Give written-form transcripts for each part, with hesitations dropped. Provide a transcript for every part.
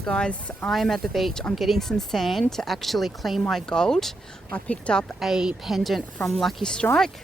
Alright guys, I'm at the beach. I'm getting some sand to actually clean my gold. I picked up a pendant from Lucky Strike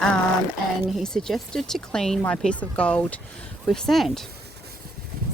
and he suggested to clean my piece of gold with sand.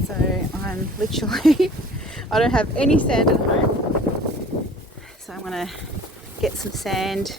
So I'm literally, I don't have any sand at home. So I'm going to get some sand,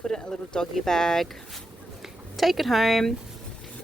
put it in a little doggy bag, take it home.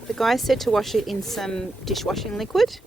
The guy said to wash it in some dishwashing liquid.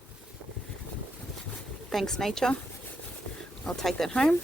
Thanks nature. I'll take that home,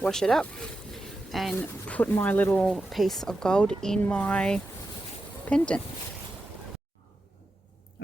wash it up and put my little piece of gold in my pendant.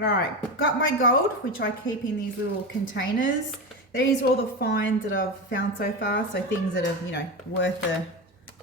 Alright, got my gold, which I keep in these little containers. These are all the finds that I've found so far, so things that are, you know, worth a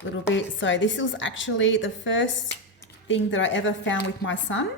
little bit. So this was actually the first thing that I ever found with my son.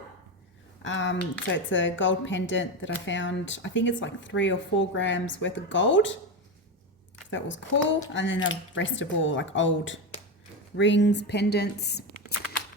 So it's a gold pendant that I found. I think it's like 3 or 4 grams worth of gold. So that was cool. And then the rest of all like old rings, pendants.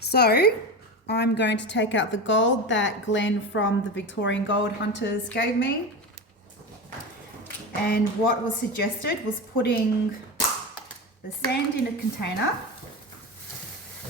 So I'm going to take out the gold that Glenn from the Victorian Gold Hunters gave me. And what was suggested was putting the sand in a container.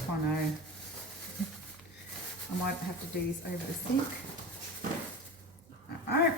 Oh no. I might have to do this over the sink. Alright.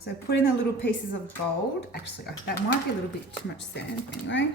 So put in the little pieces of gold. Actually, that might be a little bit too much sand anyway.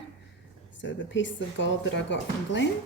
So the pieces of gold that I got from Glenn,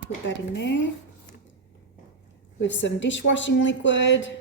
put that in there with some dishwashing liquid,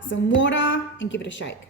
some water, and give it a shake.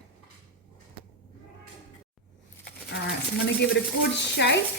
Alright, so I'm going to give it a good shake.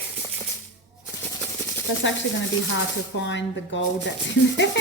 That's actually going to be hard to find the gold that's in there.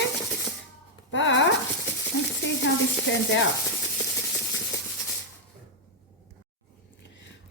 But let's see how this turns out.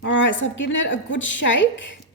Alright, so I've given it a good shake.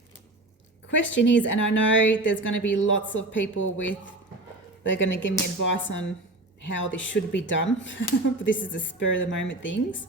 Question is, and I know there's going to be lots of people they're going to give me advice on how this should be done. But this is the spur of the moment things.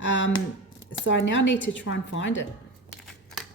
So I now need to try and find it.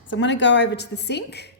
So I'm going to go over to the sink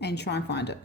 and try and find it.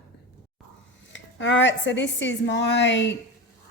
Alright, so this is my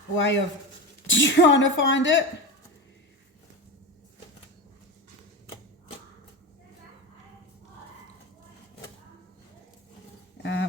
way of trying to find it.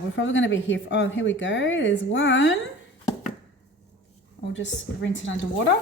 We're probably going to be here. Oh, here we go. There's one. I'll just rinse it underwater.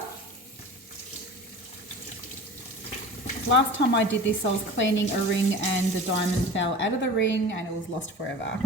Last time I did this, I was cleaning a ring and the diamond fell out of the ring and it was lost forever.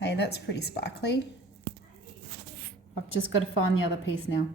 Hey, that's pretty sparkly. I've just got to find the other piece now.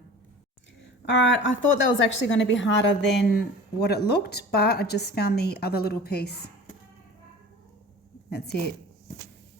Alright, I thought that was actually going to be harder than what it looked, but I just found the other little piece. That's it.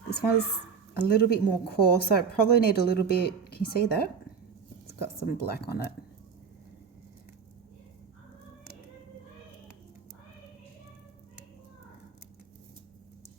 This one's a little bit more coarse, so I probably need a little bit, can you see that? It's got some black on it.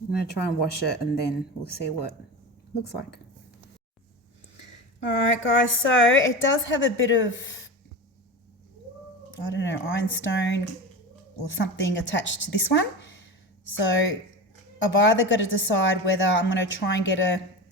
I'm going to try and wash it and then we'll see what it looks like. Alright guys, so it does have a bit of, I don't know, ironstone or something attached to this one. So I've either got to decide whether I'm going to try and get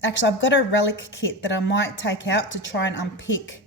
actually I've got a relic kit that I might take out to try and unpick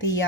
the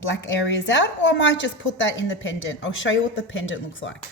black areas out, or I might just put that in the pendant. I'll show you what the pendant looks like.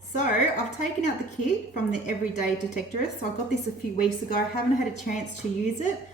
So I've taken out the kit from the Everyday Detectorist. So I got this a few weeks ago. I haven't had a chance to use it,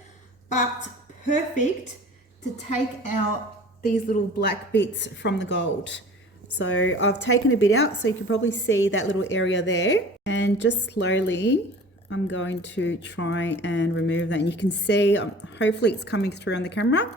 but perfect to take out these little black bits from the gold. So I've taken a bit out, so you can probably see that little area there. And just slowly, I'm going to try and remove that. And you can see, hopefully it's coming through on the camera.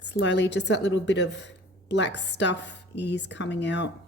Slowly, just that little bit of black stuff is coming out.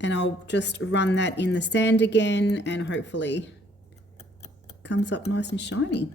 And I'll just run that in the sand again and hopefully it comes up nice and shiny.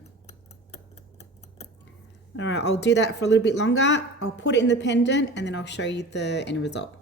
All right, I'll do that for a little bit longer. I'll put it in the pendant and then I'll show you the end result.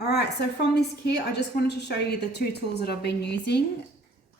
All right, so from this kit, I just wanted to show you the 2 tools that I've been using.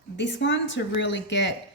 This one to really get,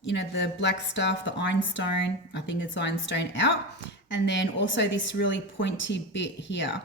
you know, the black stuff, the ironstone, I think it's ironstone out. And then also this really pointy bit here.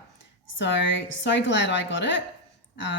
So glad I got it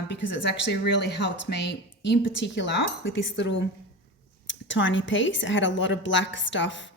because it's actually really helped me in particular with this little tiny piece. It had a lot of black stuff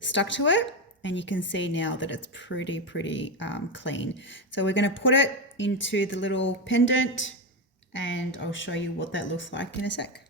stuck to it, and you can see now that it's pretty clean. So we're going to put it into the little pendant, and I'll show you what that looks like in a sec.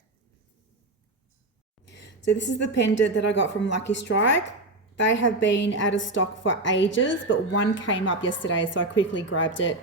So this is the pendant that I got from Lucky Strike. They have been out of stock for ages, but one came up yesterday, so I quickly grabbed it.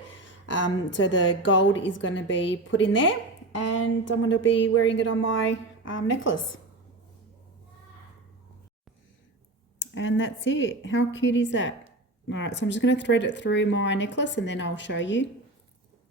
So the gold is going to be put in there, and I'm going to be wearing it on my necklace. And that's it. How cute is that? All right, so I'm just going to thread it through my necklace, and then I'll show you.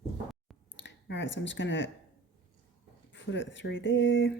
All right, so I'm just going to put it through there,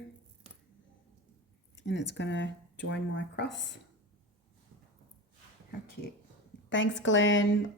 and it's going to join my cross. How cute. Thanks, Glenn.